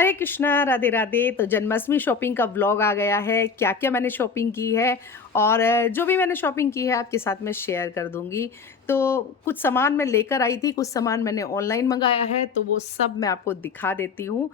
हरे कृष्णा, राधे राधे। तो जन्माष्टमी शॉपिंग का व्लॉग आ गया है। क्या क्या मैंने शॉपिंग की है और जो भी मैंने शॉपिंग की है आपके साथ में शेयर कर दूंगी। तो कुछ सामान मैं लेकर आई थी, कुछ सामान मैंने ऑनलाइन मंगाया है, तो वो सब मैं आपको दिखा देती हूँ।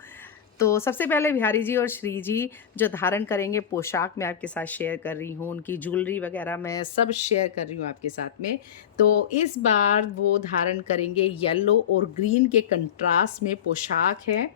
तो सबसे पहले बिहारी जी और श्री जी जो धारण करेंगे पोशाक मैं आपके साथ शेयर कर रही हूँ, उनकी ज्वेलरी वगैरह मैं सब शेयर कर रही हूँ आपके साथ में। तो इस बार वो धारण करेंगे येलो और ग्रीन के कंट्रास्ट में पोशाक है।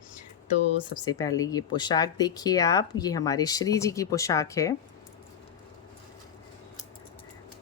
तो सबसे पहले ये पोशाक देखिए आप, ये हमारे श्री जी की पोशाक है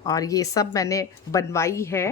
और ये सब मैंने बनवाई है।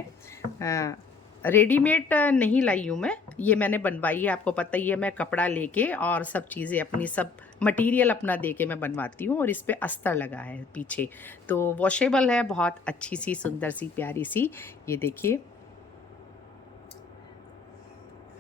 रेडीमेड नहीं लाई हूँ मैं, ये मैंने बनवाई है। आपको पता ही है मैं कपड़ा लेके और सब चीज़ें अपनी सब मटेरियल अपना दे के मैं बनवाती हूँ और इस पे अस्तर लगा है पीछे। तो वॉशेबल है, बहुत अच्छी सी सुंदर सी प्यारी सी। ये देखिए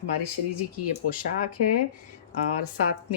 हमारी श्री जी की ये पोशाक है और साथ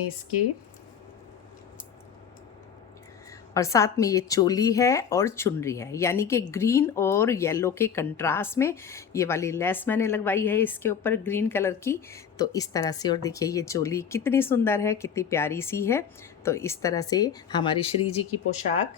में ये चोली है और चुनरी है, यानी कि ग्रीन और येलो के कंट्रास्ट में ये वाली लेस मैंने लगवाई है इसके ऊपर ग्रीन कलर की। तो इस तरह से, और देखिए ये चोली कितनी सुंदर है, कितनी प्यारी सी है। तो इस तरह से हमारी श्री जी की पोशाक।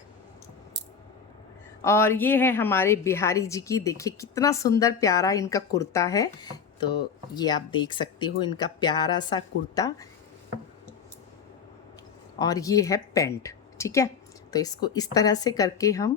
और ये है हमारे बिहारी जी की, देखिए कितना सुंदर प्यारा इनका कुर्ता है। तो ये आप देख सकते हो इनका प्यारा सा कुर्ता और ये है पैंट। ठीक है, तो इसको इस तरह से करके हम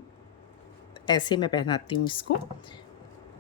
ऐसे मैं पहनाती हूँ इसको।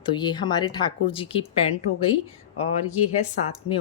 तो ये हमारे ठाकुर जी की पैंट हो गई और ये है साथ में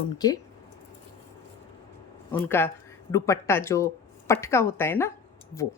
उनका दुपट्टा जो पटका होता है ना वो।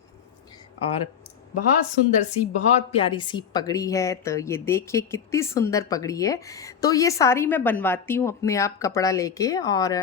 और बहुत सुंदर सी, बहुत प्यारी सी पगड़ी है। तो ये देखिए कितनी सुंदर पगड़ी है। तो ये सारी मैं बनवाती हूँ अपने आप कपड़ा लेके और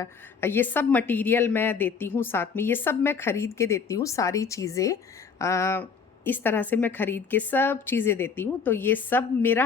ये सब मटेरियल मैं देती हूँ साथ में, ये सब मैं ख़रीद के देती हूँ सारी चीज़ें। इस तरह से मैं ख़रीद के सब चीज़ें देती हूँ। तो ये सब मेरा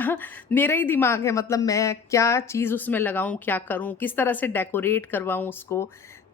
ही दिमाग है, मतलब मैं क्या चीज़ उसमें लगाऊँ, क्या करूँ, किस तरह से डेकोरेट करवाऊँ उसको।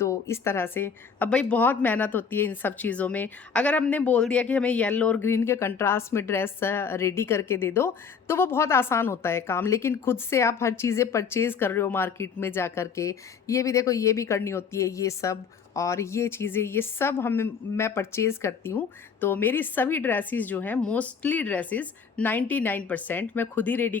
तो इस तरह से अब भाई बहुत मेहनत होती है इन सब चीज़ों में। अगर हमने बोल दिया कि हमें येलो और ग्रीन के कंट्रास्ट में ड्रेस रेडी करके दे दो, तो वो बहुत आसान होता है काम। लेकिन खुद से आप हर चीज़ें परचेज़ कर रहे हो मार्केट में जा कर के, ये भी देखो ये भी करनी होती है ये सब, और ये चीज़ें ये सब मैं परचेज़ करती हूँ। तो मेरी सभी ड्रेसेस जो हैं, मोस्टली ड्रेसेस 99% मैं खुद ही रेडी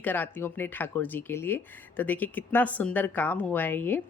कराती हूँ अपने ठाकुर जी के लिए। तो देखिए कितना सुंदर काम हुआ है ये।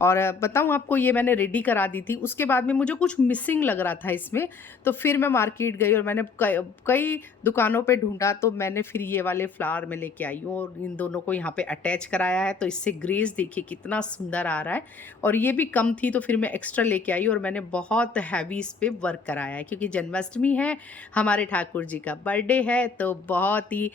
और बताऊँ आपको, ये मैंने रेडी करा दी थी, उसके बाद में मुझे कुछ मिसिंग लग रहा था इसमें। तो फिर मैं मार्केट गई और मैंने कई कई दुकानों पे ढूँढा, तो मैंने फिर ये वाले फ्लावर में लेके आई हूँ और इन दोनों को यहाँ पे अटैच कराया है। तो इससे ग्रेस देखिए कितना सुंदर आ रहा है। और ये भी कम थी तो फिर मैं एक्स्ट्रा लेके आई और मैंने बहुत हैवी इस पे वर्क कराया है, क्योंकि जन्माष्टमी है, हमारे ठाकुर जी का बर्थडे है। तो बहुत ही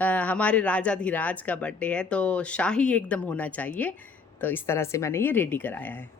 हमारे राजाधिराज का बर्थडे है, तो शाही एकदम होना चाहिए। तो इस तरह से मैंने ये रेडी कराया है।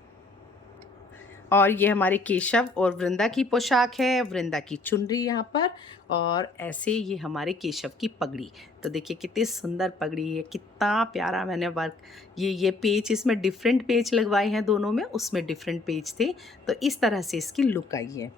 और ये हमारे केशव और वृंदा की पोशाक है, वृंदा की चुनरी यहाँ पर, और ऐसे ये हमारे केशव की पगड़ी। तो देखिए कितनी सुंदर पगड़ी है, कितना प्यारा मैंने वर्क। ये पेच, इसमें डिफरेंट पेच लगवाए हैं दोनों में, उसमें डिफरेंट पेच थे। तो इस तरह से इसकी लुक आई है।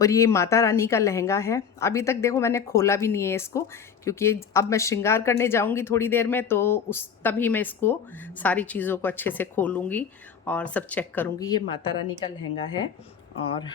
और ये माता रानी का लहंगा है। अभी तक देखो मैंने खोला भी नहीं है इसको, क्योंकि अब मैं श्रृंगार करने जाऊंगी थोड़ी देर में, तो उस तभी मैं इसको सारी चीज़ों को अच्छे से खोलूँगी और सब चेक करूँगी। ये माता रानी का लहंगा है और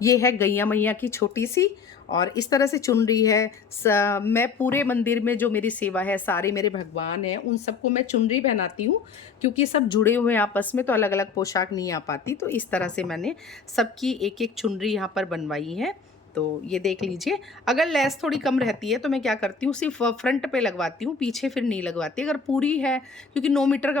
ये है गैया मैया की छोटी सी, और इस तरह से चुनरी है। मैं पूरे मंदिर में जो मेरी सेवा है, सारे मेरे भगवान हैं, उन सबको मैं चुनरी पहनाती हूँ, क्योंकि सब जुड़े हुए हैं आपस में, तो अलग अलग पोशाक नहीं आ पाती। तो इस तरह से मैंने सबकी एक एक चुनरी यहाँ पर बनवाई है। तो ये देख लीजिए। अगर लेस थोड़ी कम रहती है तो मैं क्या करती हूँ, सिर्फ फ्रंट पे लगवाती हूँ, पीछे फिर नहीं लगवाती। अगर पूरी है, क्योंकि 9 मीटर का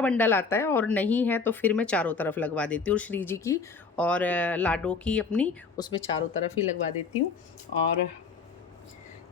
बंडल आता है, और नहीं है तो फिर मैं चारों तरफ लगवा देती हूँ। श्री जी की और लाडो की अपनी, उसमें चारों तरफ ही लगवा देती हूँ। और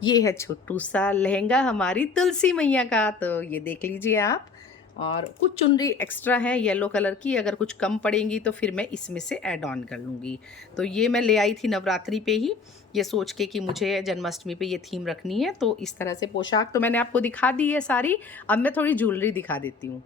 ये है छोटू सा लहंगा हमारी तुलसी मैया का, तो ये देख लीजिए आप। और कुछ चुनरी एक्स्ट्रा है येलो कलर की, अगर कुछ कम पड़ेंगी तो फिर मैं इसमें से ऐड ऑन कर लूँगी। तो ये मैं ले आई थी नवरात्रि पे ही, ये सोच के कि मुझे जन्माष्टमी पे ये थीम रखनी है। तो इस तरह से पोशाक तो मैंने आपको दिखा दी है सारी। अब मैं थोड़ी ज्वेलरी दिखा देती हूँ।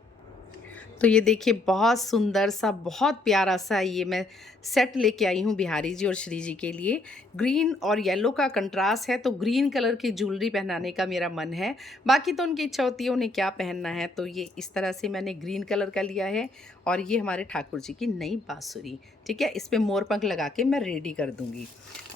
तो ये देखिए बहुत सुंदर सा, बहुत प्यारा सा ये मैं सेट लेके आई हूँ बिहारी जी और श्री जी के लिए। ग्रीन और येलो का कंट्रास्ट है, तो ग्रीन कलर की ज्वेलरी पहनाने का मेरा मन है। बाकी तो उनकी इच्छा होती है उन्हें क्या पहनना है, तो ये इस तरह से मैंने ग्रीन कलर का लिया है। और ये हमारे ठाकुर जी की नई बांसुरी, ठीक है, इस पर मोर पंख लगा के मैं रेडी कर दूँगी।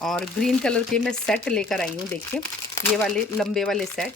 और ग्रीन कलर के मैं सेट लेकर आई हूँ, देखिए ये वाले लंबे वाले सेट,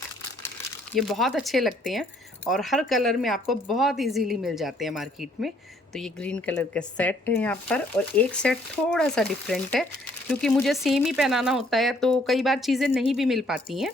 ये बहुत अच्छे लगते हैं और हर कलर में आपको बहुत इजीली मिल जाते हैं मार्केट में। तो ये ग्रीन कलर का सेट है यहाँ पर, और एक सेट थोड़ा सा डिफरेंट है क्योंकि मुझे सेम ही पहनाना होता है, तो कई बार चीज़ें नहीं भी मिल पाती हैं।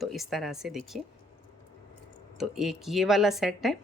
तो इस तरह से देखिए, तो एक ये वाला सेट है।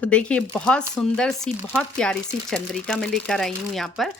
तो देखिए बहुत सुंदर सी, बहुत प्यारी सी चंद्रिका मैं लेकर आई हूँ यहाँ पर।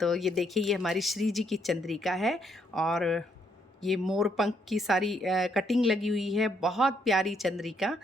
तो ये देखिए ये हमारी श्री जी की चंद्रिका है, और ये मोर पंख की सारी कटिंग लगी हुई है, बहुत प्यारी चंद्रिका।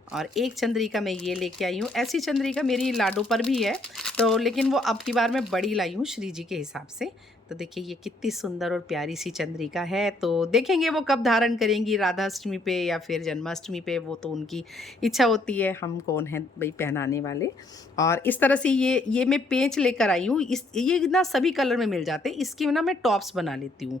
और एक चंद्रिका मैं ये लेके आई हूँ, ऐसी चंद्रिका मेरी लाडो पर भी है, तो लेकिन वो अब की बार मैं बड़ी लाई हूँ श्री जी के हिसाब से। तो देखिए ये कितनी सुंदर और प्यारी सी चंद्रिका है। तो देखेंगे वो कब धारण करेंगी, राधा अष्टमी पे या फिर जन्माष्टमी पे, वो तो उनकी इच्छा होती है, हम कौन हैं भाई पहनाने वाले। और इस तरह से ये मैं पेंच लेकर आई हूँ, ये ना सभी कलर में मिल जाते हैं। इसकी ना मैं टॉप्स बना लेती हूँ,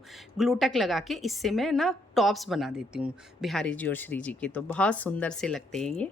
ग्लूटक लगा के इससे मैं ना टॉप्स बना देती हूँ बिहारी जी और श्री जी के, तो बहुत सुंदर से लगते हैं ये।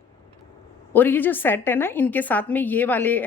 और ये जो सेट है ना, इनके साथ में ये वाले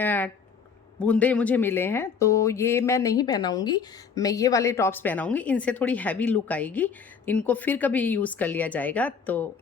बूंदे मुझे मिले हैं, तो ये मैं नहीं पहनाऊँगी, मैं ये वाले टॉप्स पहनाऊँगी। इनसे थोड़ी हैवी लुक आएगी, इनको फिर कभी यूज़ कर लिया जाएगा। तो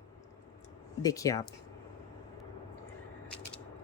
देखिए आप,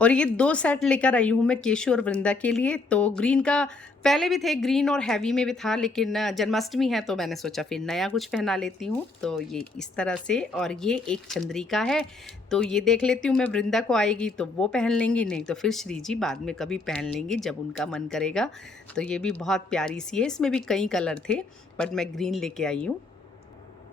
और ये 2 सेट लेकर आई हूँ मैं केशु और वृंदा के लिए। तो ग्रीन का पहले भी थे, ग्रीन और हैवी में भी था, लेकिन जन्माष्टमी है तो मैंने सोचा फिर नया कुछ पहना लेती हूँ। तो ये इस तरह से, और ये एक चंद्रिका है, तो ये देख लेती हूँ मैं, वृंदा को आएगी तो वो पहन लेंगी, नहीं तो फिर श्री जी बाद में कभी पहन लेंगी जब उनका मन करेगा। तो ये भी बहुत प्यारी सी है, इसमें भी कई कलर थे बट मैं ग्रीन लेके आई हूँ।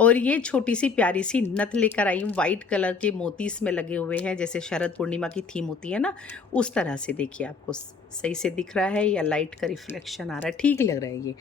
और ये छोटी सी प्यारी सी नथ लेकर आई हूँ, वाइट कलर के मोती इसमें लगे हुए हैं, जैसे शरद पूर्णिमा की थीम होती है ना, उस तरह से। देखिए आपको सही से दिख रहा है या लाइट का रिफ्लेक्शन आ रहा है, ठीक लग रहा है ये।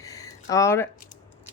और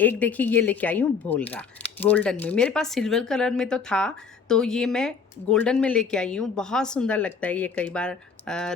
एक देखिए ये लेके आई हूँ भोलरा, गोल्डन में, मेरे पास सिल्वर कलर में तो था, तो ये मैं गोल्डन में लेके आई हूँ। बहुत सुंदर लगता है ये, कई बार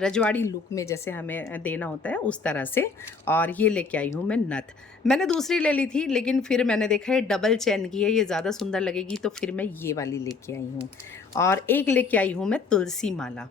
रजवाड़ी लुक में जैसे हमें देना होता है उस तरह से। और ये लेके आई हूँ मैं नथ, मैंने दूसरी ले ली थी लेकिन फिर मैंने देखा है डबल चैन की है, ये ज़्यादा सुंदर लगेगी, तो फिर मैं ये वाली लेके आई हूँ। और एक लेके आई हूँ मैं तुलसी माला।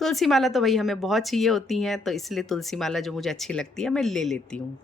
तुलसी माला तो भाई हमें बहुत चाहिए होती हैं, तो इसलिए तुलसी माला जो मुझे अच्छी लगती है मैं ले लेती हूँ।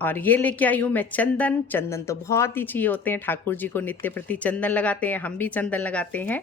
और ये लेके आई हूँ मैं चंदन। चंदन तो बहुत ही चाहिए होते हैं, ठाकुर जी को नित्य प्रति चंदन लगाते हैं, हम भी चंदन लगाते हैं।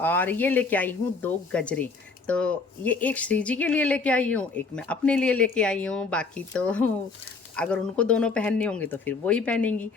और ये लेके आई हूँ 2 गजरे, तो ये एक श्री जी के लिए लेके आई हूँ, एक मैं अपने लिए लेके आई हूँ। बाकी तो अगर उनको दोनों पहनने होंगे तो फिर वो ही पहनेंगी।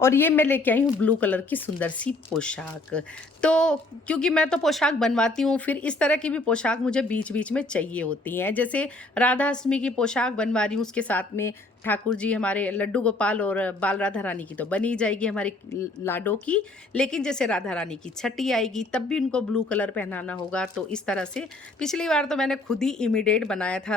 और ये मैं लेके आई हूँ ब्लू कलर की सुंदर सी पोशाक। तो क्योंकि मैं तो पोशाक बनवाती हूँ, फिर इस तरह की भी पोशाक मुझे बीच बीच में चाहिए होती हैं। जैसे राधा अष्टमी की पोशाक बनवा रही हूँ, उसके साथ में ठाकुर जी हमारे लड्डू गोपाल और बाल राधा रानी की तो बनी जाएगी हमारी लाडो की, लेकिन जैसे राधा रानी की छठी आएगी तब भी उनको ब्लू कलर पहनाना होगा। तो इस तरह से पिछली बार तो मैंने खुद ही इमिडिएट बनाया था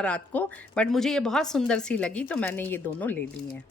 रात को, बट मुझे ये बहुत सुंदर सी लगी तो मैंने ये दोनों ले ली हैं।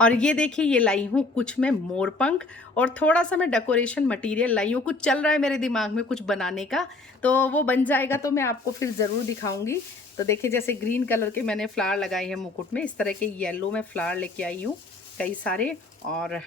और ये देखिए ये लाई हूँ कुछ मैं मोर पंख, और थोड़ा सा मैं डेकोरेशन मटेरियल लाई हूँ, कुछ चल रहा है मेरे दिमाग में कुछ बनाने का, तो वो बन जाएगा तो मैं आपको फिर ज़रूर दिखाऊंगी। तो देखिए जैसे ग्रीन कलर के मैंने फ्लावर लगाए हैं मुकुट में, इस तरह के येलो में फ्लावर लेके आई हूँ कई सारे। और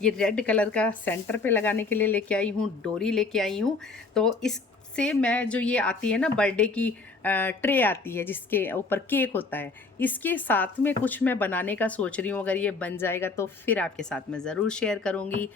ये रेड कलर का सेंटर पे लगाने के लिए लेके आई हूँ, डोरी लेके आई हूँ। तो इससे मैं जो ये आती है ना बर्थडे की ट्रे आती है जिसके ऊपर केक होता है, इसके साथ में कुछ मैं बनाने का सोच रही हूँ। अगर ये बन जाएगा तो फिर आपके साथ मैं ज़रूर शेयर करूँगी।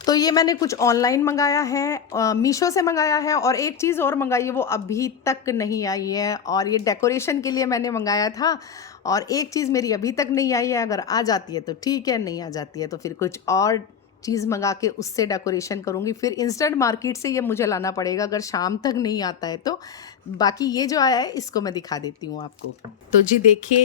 तो ये मैंने कुछ ऑनलाइन मंगाया है, मीशो से मंगाया है, और एक चीज़ और मंगाई है वो अभी तक नहीं आई है, और ये डेकोरेशन के लिए मैंने मंगाया था। और एक चीज़ मेरी अभी तक नहीं आई है, अगर आ जाती है तो ठीक है, नहीं आ जाती है तो फिर कुछ और चीज़ मंगा के उससे डेकोरेशन करूँगी। फिर इंस्टेंट मार्केट से ये मुझे लाना पड़ेगा अगर शाम तक नहीं आता है तो। बाकी ये जो आया है इसको मैं दिखा देती हूँ आपको। तो जी देखिए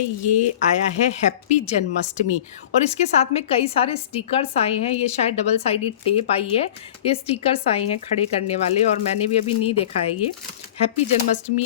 ये आया है हैप्पी जन्माष्टमी, और इसके साथ में कई सारे स्टिकर्स आए हैं। ये शायद डबल साइडेड टेप आई है, ये स्टिकर्स आए हैं खड़े करने वाले, और मैंने भी अभी नहीं देखा है ये। हैप्पी जन्माष्टमी,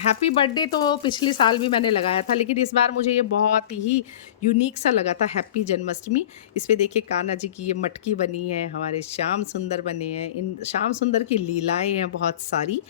हैप्पी बर्थडे तो पिछले साल भी मैंने लगाया था, लेकिन इस बार मुझे ये बहुत ही यूनिक सा लगा था, हैप्पी जन्माष्टमी। इस पे देखिए कान्हा जी की ये मटकी बनी है, हमारे श्याम सुंदर बने हैं, इन श्याम सुंदर की लीलाएं हैं बहुत सारी,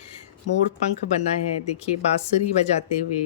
मोर पंख बना है, देखिए बांसुरी बजाते हुए,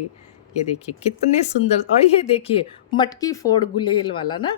ये देखिए कितने सुंदर। और ये देखिए मटकी फोड़ गुलेल वाला ना,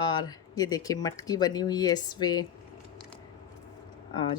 और ये देखिए मटकी बनी हुई है इस पे, और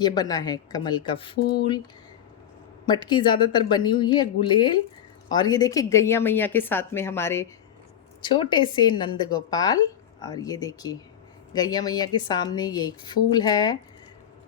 ये बना है कमल का फूल। मटकी ज़्यादातर बनी हुई है गुलेल। और ये देखिए गैया मैया के साथ में हमारे छोटे से नंद गोपाल। और ये देखिए गैया मैया के सामने ये एक फूल है,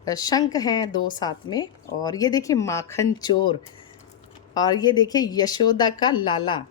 शंख हैं 2 साथ में। और ये देखिए माखन चोर, और ये देखिए यशोदा का लाला।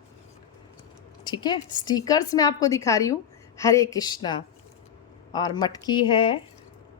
ठीक है, स्टिकर्स मैं आपको दिखा रही हूँ, हरे कृष्णा, और मटकी है,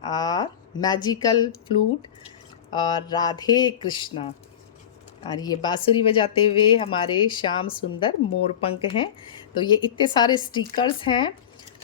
और मैजिकल फ्लूट, और राधे कृष्णा, और ये बांसुरी बजाते हुए हमारे श्याम सुंदर मोरपंख हैं। तो ये इतने सारे स्टिकर्स हैं,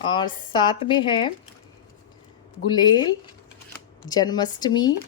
और साथ में है गुलेल, जन्माष्टमी,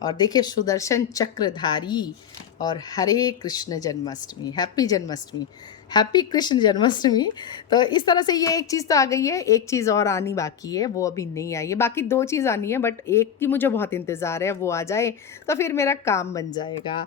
और देखिए सुदर्शन चक्रधारी, और हरे कृष्ण जन्माष्टमी, हैप्पी जन्माष्टमी, हैप्पी कृष्ण जन्माष्टमी। तो इस तरह से ये एक चीज़ तो आ गई है, एक चीज़ और आनी बाकी है, वो अभी नहीं आई है। बाकी 2 चीज़ आनी है, बट एक की मुझे बहुत इंतज़ार है, वो आ जाए तो फिर मेरा काम बन जाएगा।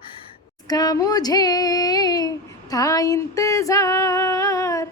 का मुझे था इंतज़ार,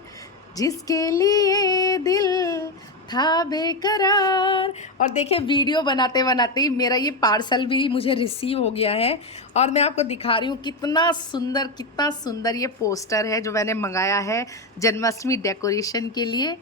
जिसके लिए दिल था बेकरार। और देखिए वीडियो बनाते बनाते ही मेरा ये पार्सल भी मुझे रिसीव हो गया है, और मैं आपको दिखा रही हूँ कितना सुंदर ये पोस्टर है जो मैंने मंगाया है जन्माष्टमी डेकोरेशन के लिए।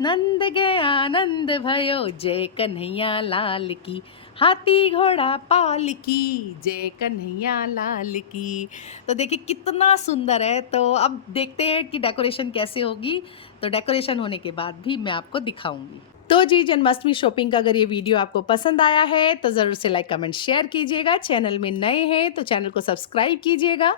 नंद गया नंद भयो, जय कन्हैया लाल की, हाथी घोड़ा पाल की, जय कन्हैया लाल की। तो देखिए कितना सुंदर है। तो अब देखते हैं कि डेकोरेशन कैसे होगी, तो डेकोरेशन होने के बाद भी मैं आपको दिखाऊंगी। तो जी, जन्माष्टमी शॉपिंग का अगर ये वीडियो आपको पसंद आया है तो ज़रूर से लाइक कमेंट शेयर कीजिएगा। चैनल में नए हैं तो चैनल को सब्सक्राइब कीजिएगा।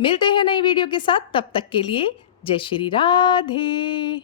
मिलते हैं नई वीडियो के साथ, तब तक के लिए जय श्री राधे।